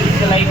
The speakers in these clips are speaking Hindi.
इसका लाइक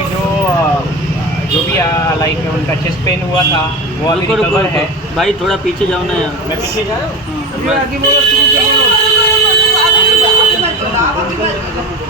जो भी लाइक उनका चेस्ट पेन हुआ था वो अभी रिकवर है। भाई थोड़ा पीछे जाओ ना यार। मैं पीछे जा रहा हूँ।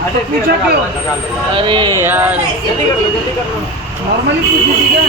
अच्छा पूछा क्यों? अरे यार जल्दी कर लो जल्दी कर लो। नॉर्मली पूछी थी क्या?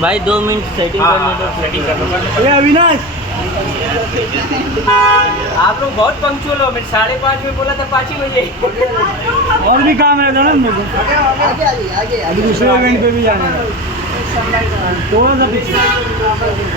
भाई 2 मिनट सेटिंग करने दो। सेटिंग कर लो। अरे अविनाश आप लोग बहुत पंक्चुअल हो। मैं 5:30 में बोला था 5 ही बजे। और भी काम है ना मेरे को। अभी दूसरे इवेंट पे भी जाना है। थोड़ा सा पीछे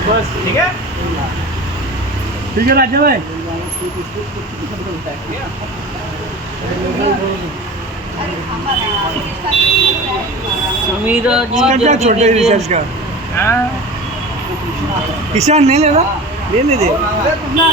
बस ठीक है। ठीक है राजा भाई। समीरा जी इसका क्या जल्दी छोटे कीजिए। रिसर्च का किसान नहीं ले रहा? ले ले दे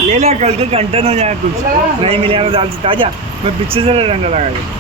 ले ले, कल के कंटेंट हो जाएगा। कुछ नहीं मिलेगा तो दाल से ताजा। मैं पीछे से डंडा लगा के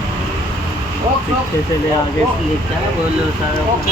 पीछे से ले आगे से ले, क्या बोलो सारा कुछ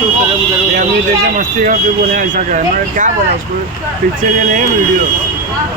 तो शर्म करो। अभी जैसे मस्ती का फिर बोले ऐसा कर। मैं क्या बोला उसको पीछे ले ले वीडियो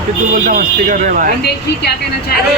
कि तू बोलता मस्ती कर रहे भाई। देखिए क्या कहना चाह रहे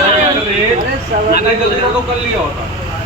हो।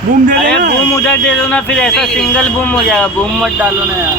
बूम दे अरे रहे बूम उधर दे दो ना, फिर ऐसा सिंगल बूम हो जाएगा। बूम मत डालो ना यार।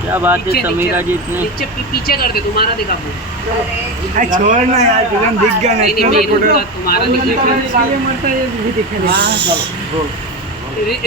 क्या बात है समीरा जी इतने पीछे कर दे, तुम्हारा दिखा दो। छोड़ ना यार, तुझे दिख गया नहीं नहीं मेरा तुम्हारा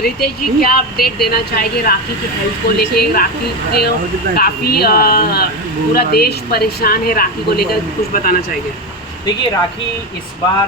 रितेश जी क्या अपडेट देना चाहेंगे राखी के हेल्थ को लेके? राखी के काफ़ी पूरा देश परेशान है राखी को लेकर, कुछ बताना चाहेंगे? देखिए राखी इस बार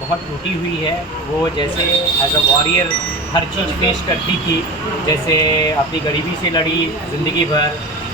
बहुत टूटी हुई है। वो जैसे एज अ वॉरियर हर चीज़ फेस करती थी। जैसे अपनी गरीबी से लड़ी ज़िंदगी भर,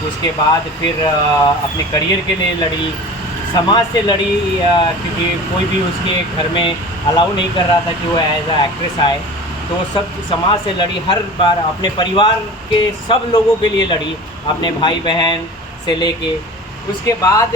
उसके बाद फिर अपने करियर के लिए लड़ी, समाज से लड़ी क्योंकि कोई भी उसके घर में अलाउ नहीं कर रहा था कि वो एज अ एक्ट्रेस आए। तो सब समाज से लड़ी, हर बार अपने परिवार के सब लोगों के लिए लड़ी, अपने भाई बहन से लेके। उसके बाद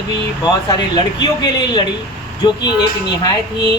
भी बहुत सारे लड़कियों के लिए लड़ी, जो कि एक निहायत ही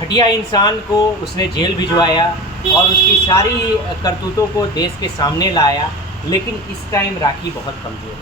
घटिया इंसान को उसने जेल भिजवाया और उसकी सारी करतूतों को देश के सामने लाया। लेकिन इस टाइम राखी बहुत कमज़ोर है,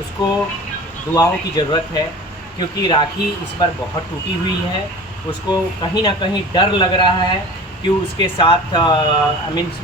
उसको दुआओं की ज़रूरत है क्योंकि राखी इस बार बहुत टूटी हुई है। उसको कहीं ना कहीं डर लग रहा है कि उसके साथ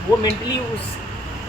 वो मेंटली उस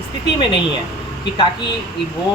स्थिति में नहीं है कि ताकि वो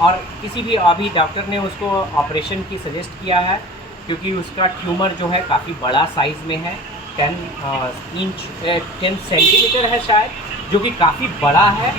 और किसी भी अभी डॉक्टर ने उसको ऑपरेशन की सजेस्ट किया है क्योंकि उसका ट्यूमर जो है काफ़ी बड़ा साइज़ में है। 10 सेंटीमीटर है शायद, जो कि काफ़ी बड़ा है।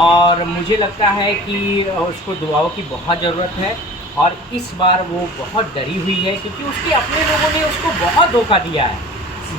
और मुझे लगता है कि उसको दुआओं की बहुत ज़रूरत है। और इस बार वो बहुत डरी हुई है क्योंकि उसके अपने लोगों ने उसको बहुत धोखा दिया है।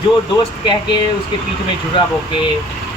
जो दोस्त कह के उसके पीठ में झुरा बोके,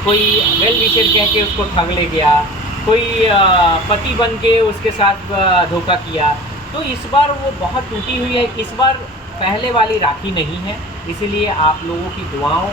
कोई वेल विशर कह के उसको ठग ले गया, कोई पति बन के उसके साथ धोखा किया। तो इस बार वो बहुत टूटी हुई है। इस बार पहले वाली राखी नहीं है, इसीलिए आप लोगों की दुआओं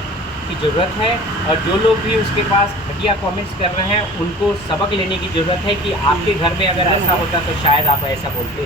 की ज़रूरत है। और जो लोग भी उसके पास घटिया कमेंट्स कर रहे हैं उनको सबक लेने की ज़रूरत है कि आपके घर में अगर ऐसा होता तो शायद आप ऐसा बोलते।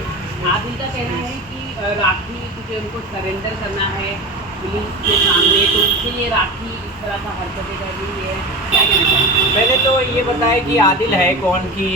आदिल का कहना है कि राखी क्योंकि उनको सरेंडर करना है पुलिस के सामने, तो इसीलिए राखी इस तरह का हरकतें कर रही है। क्या कहना चाहिए? मैंने तो ये बताया कि आदिल है कौन कि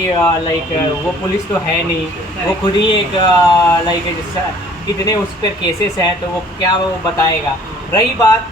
लाइक वो पुलिस तो है नहीं, वो खुद ही एक लाइक कितने उस पर केसेस हैं तो वो क्या वो बताएगा। रही बात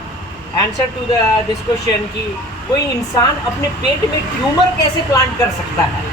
आंसर टू दिस क्वेश्चन कि कोई इंसान अपने पेट में ट्यूमर कैसे प्लांट कर सकता है?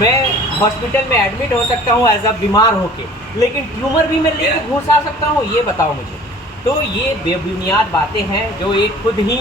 मैं हॉस्पिटल में एडमिट हो सकता हूँ एज अ बीमार होके, लेकिन ट्यूमर भी मैं लेके घुस आ सकता हूँ? ये बताओ मुझे। तो ये बेबुनियाद बातें हैं जो एक खुद ही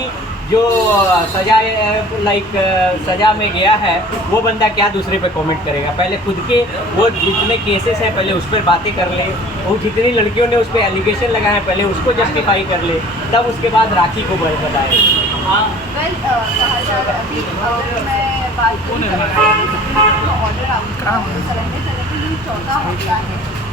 जो सजा में गया है वो बंदा क्या दूसरे पे कमेंट करेगा? पहले खुद के वो जितने केसेस हैं पहले उस पर बातें कर ले, वो जितनी लड़कियों ने उस पर एलिगेशन लगाए हैं पहले उसको जस्टिफाई कर ले, तब उसके बाद राखी को बताए। हाँ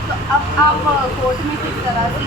तो अब आप कोर्ट में किस तरह से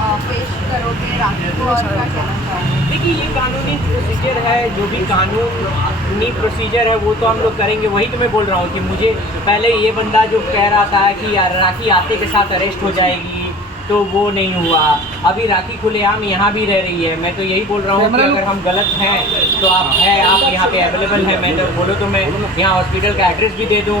पेश करोगे राखी को और क्या कहना चाहोगे? देखिए ये कानूनी प्रोसीजर है, जो भी कानूनी प्रोसीजर है वो तो हम लोग करेंगे। वही तो मैं बोल रहा हूँ कि मुझे पहले ये बंदा जो कह रहा था कि यार राखी आते के साथ अरेस्ट हो जाएगी तो वो नहीं हुआ। अभी राखी खुलेआम यहाँ भी रह रही है। मैं तो यही बोल रहा हूँ कि अगर हम गलत हैं तो आप यहाँ पे अवेलेबल है। मैं तो बोलो तो मैं यहाँ हॉस्पिटल का एड्रेस भी दे दूँ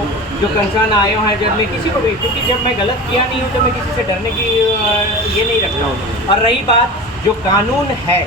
जो कंसर्न आए हैं जब मैं किसी को भी, क्योंकि जब मैं गलत किया नहीं हूँ तो मैं किसी से डरने की ये नहीं रखता हूँ। और रही बात जो कानून है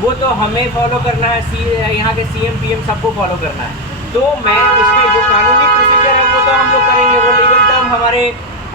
वो तो हमें फॉलो करना है, यहाँ के CM PM सबको फॉलो करना है। तो मैं उसमें जो कानूनी प्रोसीजर है वो तो हम लोग करेंगे, वो लीगल टर्म हमारे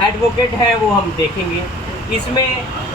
एडवोकेट हैं वो हम देखेंगे। इसमें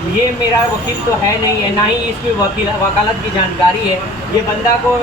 ये मेरा वकील तो है नहीं है, ना ही इसकी वकालत की जानकारी है। ये बंदा को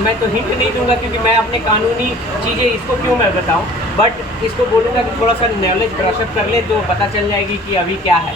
मैं तो हिंट नहीं दूंगा क्योंकि मैं अपने कानूनी चीज़ें इसको क्यों मैं बताऊं, बट इसको बोलूँगा कि थोड़ा सा नॉलेज ब्रशअप कर ले तो पता चल जाएगी कि अभी क्या है।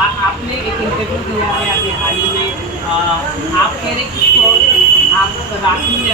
आपने एक इंटरव्यू दिया है अभी हाल ही में, आप कह रहे कि आप राखी से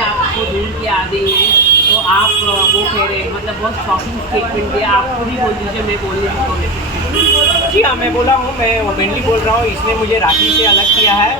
आपको दूर के आ गई हैं, तो आप वो कह रहे हैं, मतलब बहुत शॉकिंग स्टेटमेंट दिया। आप खुद ही बोल दीजिए, मैं बोलने की। जी हाँ, मैं बोला हूँ, मैं ओपनली बोल रहा हूँ। इसने मुझे राखी से अलग किया है,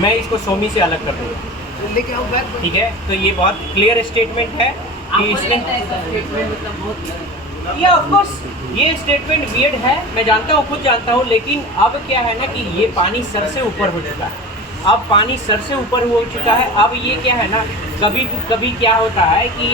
मैं इसको सोमी से अलग कर दूँगा, ठीक है। तो ये बहुत क्लियर स्टेटमेंट है कि इसने स्टेटमेंट मतलब बहुत, या ऑफ कोर्स ये स्टेटमेंट वियर्ड है, मैं जानता हूँ, खुद जानता हूँ। लेकिन अब क्या है ना कि ये पानी सर से ऊपर हो चुका है। अब पानी सर से ऊपर हो चुका है। अब ये क्या है ना, कभी क्या होता है कि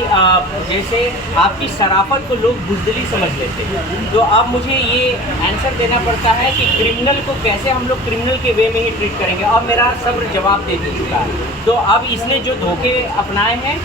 जैसे आपकी शराफत को लोग बुज़दिली समझ लेते हैं, तो अब मुझे ये आंसर देना पड़ता है कि क्रिमिनल को कैसे हम लोग क्रिमिनल के वे में ही ट्रीट करेंगे। अब मेरा सब्र जवाब दे चुका है। तो अब इसने जो धोखे अपनाए हैं,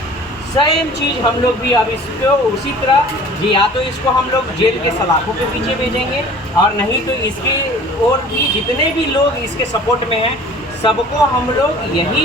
सेम चीज़ हम लोग भी अब इसको उसी तरह जी, या तो इसको हम लोग जेल के सलाखों के पीछे भेजेंगे, और नहीं तो इसके और भी जितने भी लोग इसके सपोर्ट में हैं सबको हम लोग यही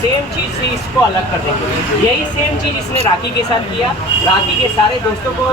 सेम चीज़ से इसको अलग कर देंगे। यही सेम चीज़ इसने राखी के साथ किया, राखी के सारे दोस्तों को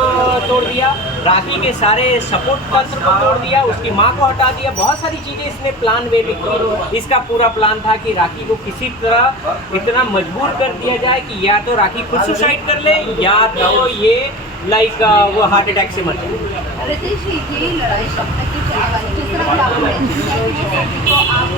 तोड़ दिया, राखी के सारे सपोर्ट तंत्र को तोड़ दिया, उसकी माँ को हटा दिया। बहुत सारी चीज़ें इसने प्लान वे में की। इसका पूरा प्लान था कि राखी को किसी तरह इतना मजबूर कर दिया जाए कि या तो राखी खुद सुसाइड कर ले, या तो ये वो हार्ट अटैक से मर जाए। रितेश जी, ये लड़ाई कब तक की चलने वाली है? जिस तरह कि आपने mention किया कि ये सभी को आप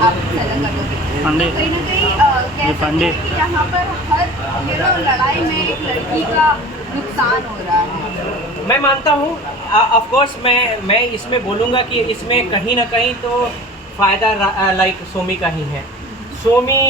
अलग कर दोगे, फंडे। कहीं ना कहीं कह सकते हैं कि यहाँ पर हर लड़ाई में एक लड़की का नुकसान हो रहा है। मैं मानता हूँ, ऑफ कोर्स मैं इसमें बोलूँगा कि इसमें कहीं ना कहीं तो फ़ायदा सोमी का ही है। सोमी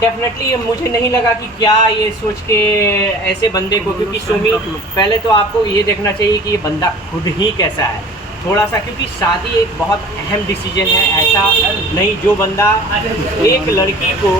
डेफिनेटली, मुझे नहीं लगा कि क्या ये सोच के ऐसे बंदे को, क्योंकि सोमी पहले तो आपको ये देखना चाहिए कि ये बंदा खुद ही कैसा है थोड़ा सा, क्योंकि शादी एक बहुत अहम डिसीजन है। ऐसा नहीं जो बंदा एक लड़की को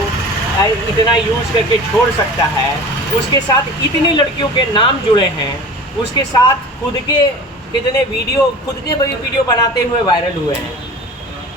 इतना यूज़ करके छोड़ सकता है, उसके साथ इतनी लड़कियों के नाम जुड़े हैं, उसके साथ खुद के कितने वीडियो बनाते हुए वायरल हुए हैं,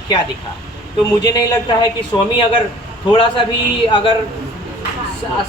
क्या दिखा। तो मुझे नहीं लगता है कि सोमी अगर थोड़ा सा भी अगर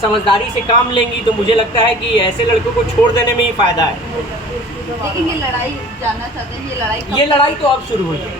समझदारी से काम लेंगी तो मुझे लगता है कि ऐसे लड़कों को छोड़ देने में ही फ़ायदा है। लेकिन ये लड़ाई जानना चाहते हैं, ये लड़ाई तो अब शुरू हुई है।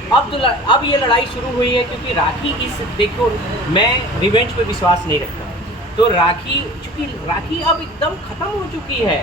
अब ये लड़ाई शुरू हुई है क्योंकि राखी देखो, मैं रिवेंज पे विश्वास नहीं रखता। तो चूँकि राखी अब एकदम ख़त्म हो चुकी है,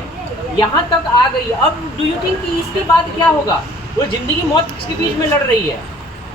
यहाँ तक आ गई। अब डू यू थिंक कि इसके बाद क्या होगा? वो ज़िंदगी मौत के बीच में लड़ रही है,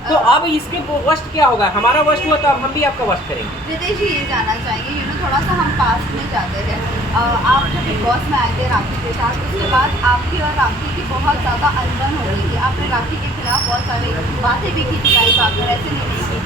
तो अब इसके वस्ट क्या होगा? हमारा वस्ट हुआ तो अब हम भी आपका वस्ट करेंगे। रितेश जी, ये जानना चाहेंगे, थोड़ा सा हम पास्ट में जाते हैं। आप जब बिग बॉस में आए थे राखी के साथ, उसके बाद आपकी और राखी की बहुत ज़्यादा अनबन हो गई थी। आपने राखी के खिलाफ बहुत सारी बातें भी की थी, कई बातें ऐसे नहीं की थी,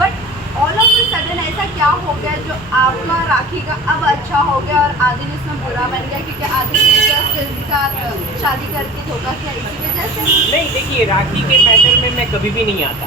but all of a sudden ऐसा क्या हो गया जो आपका राखी का अब अच्छा हो गया और आदिल इसमें बुरा बन गया? क्योंकि आदिल ने जस्ट इसके साथ शादी करके धोखा किया, इसी वजह से। नहीं, देखिए, राखी के मैटर में मैं कभी भी नहीं आता,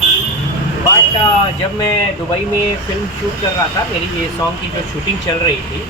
बट जब मैं दुबई में फिल्म शूट कर रहा था, मेरी ये सॉन्ग की जो शूटिंग चल रही थी,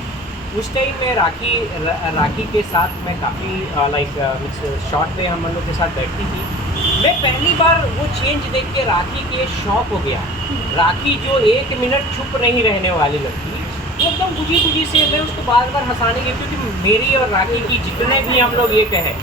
उस टाइम में राखी के साथ मैं काफ़ी शॉट पे हम लोग के साथ बैठती थी। मैं पहली बार वो चेंज देख के राखी के शॉक हो गया। राखी जो 1 मिनट चुप नहीं रहने वाली लड़की, वो एकदम बुझी से मैं उसको बार बार हंसाने की, क्योंकि मेरी और राखी की जितने भी हम लोग ये कहें,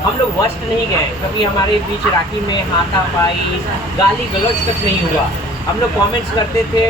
हम लोग वस्ट नहीं गए कभी। हमारे बीच राखी में हाथापाई, गाली गलौज तक नहीं हुआ। हम लोग कमेंट्स करते थे,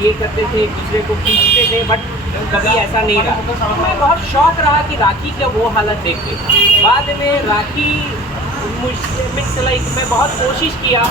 ये करते थे, दूसरे को खींचते थे, बट कभी ऐसा नहीं रहा। तो मैं बहुत शौक रहा कि राखी का वो हालत देख के। बाद में राखी मैं बहुत कोशिश किया,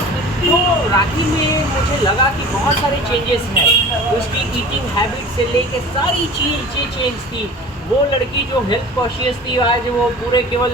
तो राखी में मुझे लगा कि बहुत सारे चेंजेस हैं। उसकी ईटिंग हैबिट से लेके सारी चीज़ें चेंज थी। वो लड़की जो हेल्थ कॉन्शियस थी, आज वो पूरे केवल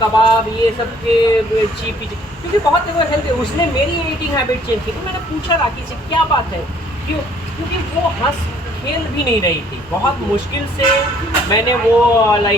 कबाब ये सब के चीपी, क्योंकि बहुत जगह हेल्थ, उसने मेरी ईटिंग हैबिट चेंज की। तो मैंने पूछा राखी से क्या बात है, क्यों? क्योंकि वो हंस खेल भी नहीं रही थी। बहुत मुश्किल से मैंने वो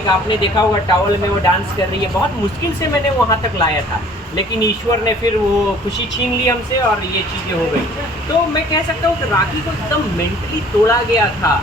आपने देखा होगा टॉवल में वो डांस कर रही है, बहुत मुश्किल से मैंने वहाँ तक लाया था। लेकिन ईश्वर ने फिर वो खुशी छीन ली हमसे और ये चीज़ें हो गई। तो मैं कह सकता हूँ कि राखी को एकदम मेंटली तोड़ा गया था।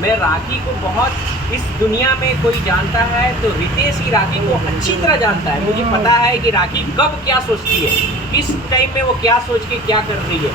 मैं राखी को बहुत, इस दुनिया में कोई जानता है तो रितेश ही राखी को अच्छी तरह जानता है। मुझे पता है कि राखी कब क्या सोचती है, किस टाइम में वो क्या सोच के क्या कर रही है।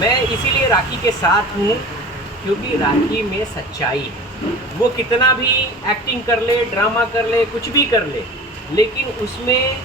मैं इसीलिए राखी के साथ हूँ क्योंकि राखी में सच्चाई है। वो कितना भी एक्टिंग कर ले, ड्रामा कर ले, कुछ भी कर ले, लेकिन उसमें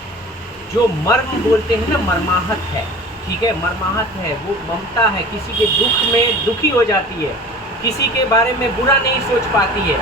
जो मर्म बोलते हैं ना, मर्माहत है, ठीक है, मर्माहत है, वो ममता है, किसी के दुख में दुखी हो जाती है, किसी के बारे में बुरा नहीं सोच पाती है,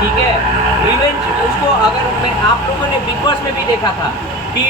ठीक है। रिवेंज उसको, अगर मैं, आप लोगों ने बिग बॉस में भी देखा था कि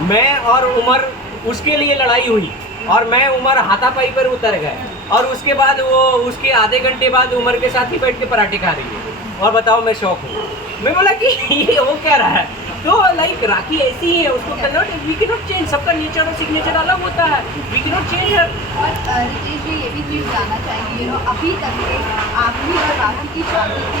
मैं और उमर उसके लिए लड़ाई हुई और मैं उमर हाथापाई पर उतर गए और उसके बाद वो उसके आधे घंटे बाद उमर के साथ ही बैठ के पराठे खा रही है और बताओ मैं शौक हूँ। मैं बोला कि ये वो क्या रहा है। तो लाइक राखी ऐसी ही है, उसको convert, we can not change, सबका नेचर और सिग्नेचर अलग होता है, we can not change her. और रितेश जी ये भी चीज़ जानना चाहेंगे, अभी तक के आपकी और राखी की शादी के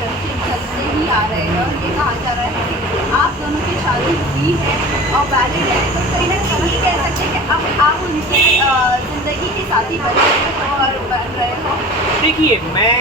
चर्चे चलते ही आ रहे हैं और ये कहा जा रहा है कि आप दोनों की शादी हुई है और वैलिड है, तो कहीं ना कहीं कह सकते हैं कि अब आप उनसे ज़िंदगी के साथी बन रहे हो। देखिए, मैं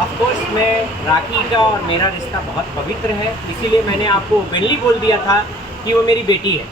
ऑफकोर्स मैं राखी का और मेरा रिश्ता बहुत पवित्र है, इसीलिए मैंने आपको ओपनली बोल दिया था कि वो मेरी बेटी है।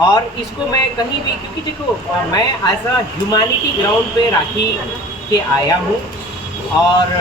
और इसको मैं कहीं भी, क्योंकि देखो मैं एज अ ह्यूमैनिटी ग्राउंड पे राखी के आया हूँ और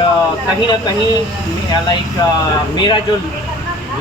कहीं ना कहीं लाइक मेरा जो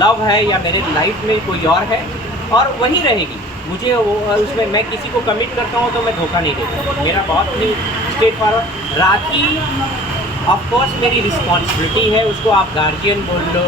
लव है या मेरे लाइफ में कोई और है और वही रहेगी। मुझे वो उसमें, मैं किसी को कमिट करता हूँ तो मैं धोखा नहीं देता, मेरा बहुत ही स्ट्रेट फॉरवर्ड। राखी ऑफकोर्स मेरी रिस्पॉन्सिबिलिटी है, उसको आप गार्जियन बोल लो,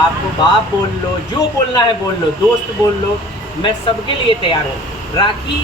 आपको बाप बोल लो, जो बोलना है बोल लो, दोस्त बोल लो, मैं सबके लिए तैयार हूँ। राखी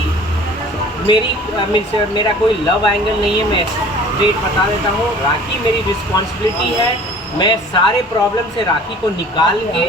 मेरा कोई लव एंगल नहीं है, मैं स्ट्रेट बता देता हूँ। राखी मेरी रिस्पॉन्सिबिलिटी है, मैं सारे प्रॉब्लम से राखी को निकाल के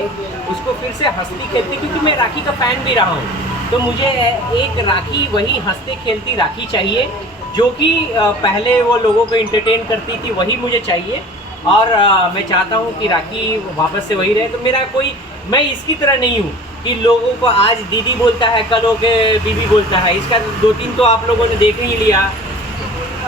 उसको फिर से हंसती खेलती, क्योंकि मैं राखी का फ़ैन भी रहा हूँ, तो मुझे एक राखी, वही हंसते खेलती राखी चाहिए जो कि पहले वो लोगों को एंटरटेन करती थी, वही मुझे चाहिए। और मैं चाहता हूँ कि राखी वापस से वही रहे। तो मेरा कोई, मैं इसकी तरह नहीं हूँ कि लोगों को आज दीदी बोलता है, कल होके बीबी बोलता है। इसका 2-3 तो आप लोगों ने देख ही लिया,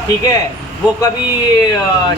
ठीक है। वो कभी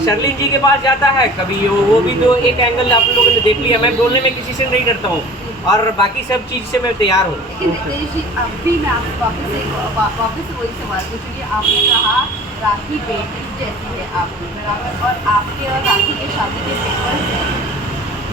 शर्लिन जी के पास जाता है, कभी वो भी दो एक एंगल आप लोगों ने देख लिया। मैं बोलने में किसी से नहीं डरता हूँ और बाकी सब चीज़ से मैं तैयार हूँ। लेकिन रितेश जी, अभी मैं आपको वापस से वही सवाल पूछूँगी। आपने कहा राखी बेटी जैसी है आपकी, बराबर, और आपके और राखी के शादी के पेपर्स हैं,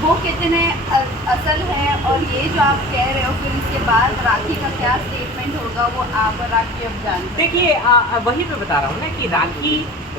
वो कितने असल है, और ये जो आप कह रहे हो फिर इसके बाद राखी का क्या स्टेटमेंट होगा वो आप और राखी अब जानते। देखिए, वही मैं बता रहा हूँ ना कि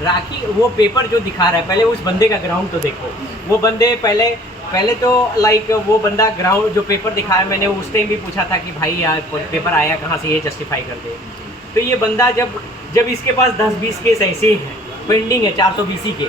राखी वो पेपर जो दिखा रहा है, पहले उस बंदे का ग्राउंड तो देखो। वो बंदे पहले तो लाइक वो बंदा ग्राउंड जो पेपर दिखाया, मैंने उस टाइम भी पूछा था कि भाई यार पेपर आया कहाँ से, ये जस्टिफाई कर दे। तो ये बंदा जब इसके पास 10-20 केस ऐसे हैं पेंडिंग है 420 के,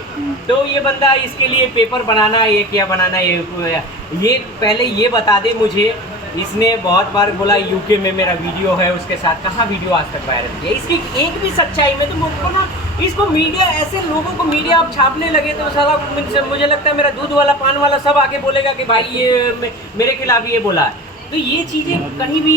तो ये बंदा इसके लिए पेपर बनाना, ये क्या बनाना, ये पहले ये बता दे मुझे। इसने बहुत बार बोला यूके में मेरा वीडियो है उसके साथ, कहाँ वीडियो आज तक वायरल किया? इसकी एक भी सच्चाई में तो मुझको ना, इसको मीडिया, ऐसे लोगों को मीडिया अब छापने लगे तो सारा मुझे लगता है मेरा दूध वाला पान वाला सब आके बोलेगा कि भाई ये मेरे खिलाफ ये बोला है। तो ये चीज़ें कहीं भी,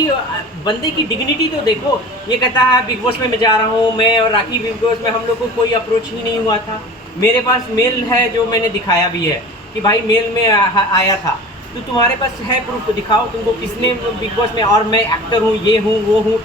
बंदे की डिग्निटी तो देखो। ये कहता है बिग बॉस में मैं जा रहा हूँ, मैं और राखी बिग बॉस में, हम लोग को कोई अप्रोच ही नहीं हुआ था। मेरे पास मेल है जो मैंने दिखाया भी है कि भाई मेल में आया था, तो तुम्हारे पास है प्रूफ तो दिखाओ, तुमको किसने बिग बॉस में, और मैं एक्टर हूँ, ये हूँ वो हूँ।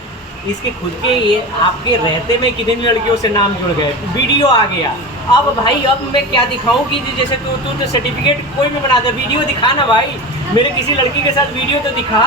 इसके खुद के, ये आपके रहते में कितनी लड़कियों से नाम जुड़ गए, वीडियो आ गया। अब भाई अब मैं क्या दिखाऊं कि जैसे तू तो सर्टिफिकेट कोई भी बना दे, वीडियो दिखा ना भाई, मेरे किसी लड़की के साथ वीडियो तो दिखा।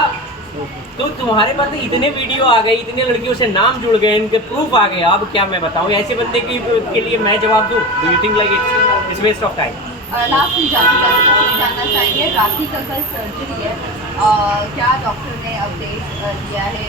तो तुम्हारे पास इतने वीडियो आ गए, इतने लड़कियों से नाम जुड़ गए, इनके प्रूफ आ गए, अब क्या मैं बताऊं? ऐसे बंदे के लिए मैं जवाब दूं? Do you think like it's waste of time? Last में जानना चाहिए, राखी का कल सर्जरी है, क्या डॉक्टर ने अपडेट दिया है,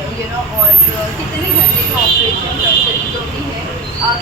और कितने घंटे का ऑपरेशन सर्जरी जो भी है,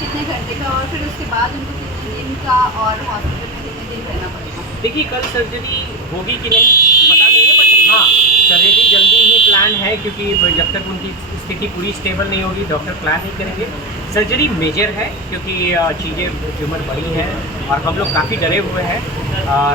कितने घंटे का, और फिर उसके बाद उनको कितने दिन का और हॉस्पिटल में कितने दिन रहना पड़ेगा? देखिए, कल सर्जरी होगी कि नहीं पता नहीं है, बट हाँ सर्जरी जल्दी ही प्लान है, क्योंकि जब तक उनकी स्थिति पूरी स्टेबल नहीं होगी डॉक्टर प्लान नहीं करेंगे। सर्जरी मेजर है क्योंकि चीज़ें ट्यूमर बड़ी है और हम लोग काफ़ी डरे हुए हैं।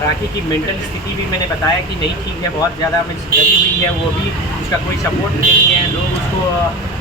राखी की मेंटल स्थिति भी मैंने बताया कि नहीं ठीक है, बहुत ज़्यादा मीन्स डरी हुई है, वो भी उसका कोई सपोर्ट नहीं है, लोग उसको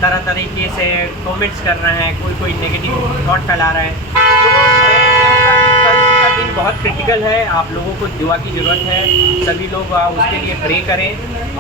तरह तरीके से कमेंट्स कर रहे हैं, कोई नेगेटिव थॉट फैला रहा है। तो मैं कहूँगा कि कल का दिन बहुत क्रिटिकल है, आप लोगों को दुआ की ज़रूरत है, सभी लोग उसके लिए प्रे करें।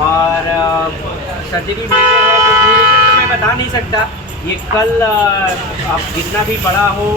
और सर्जरी मेजर है तो ड्यूरेशन तो मैं बता नहीं सकता, ये कल आप जितना भी बड़ा हो,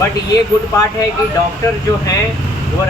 बट ये गुड पार्ट है कि डॉक्टर जो हैं वो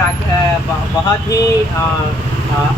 बहुत ही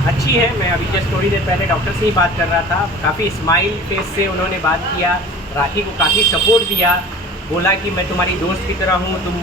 अच्छी है। मैं अभी जस्ट थोड़ी देर पहले डॉक्टर से ही बात कर रहा था, काफ़ी स्माइल फेस से उन्होंने बात किया, राखी को काफ़ी सपोर्ट दिया, बोला कि मैं तुम्हारी दोस्त की तरह हूँ, तुम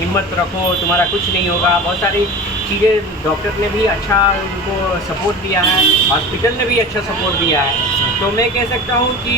हिम्मत रखो, तुम्हारा कुछ नहीं होगा। बहुत सारी चीज़ें डॉक्टर ने भी अच्छा उनको सपोर्ट दिया है, हॉस्पिटल ने भी अच्छा सपोर्ट दिया है। तो मैं कह सकता हूँ कि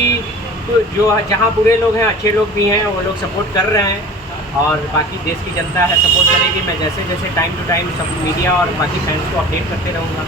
जो जहाँ बुरे लोग हैं अच्छे लोग भी हैं, वो लोग सपोर्ट कर रहे हैं और बाकी देश की जनता है सपोर्ट करेगी। मैं जैसे जैसे टाइम टू टाइम सब मीडिया और बाकी फैंस को अपडेट करते रहूँगा।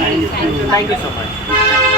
Thank you thank you so much.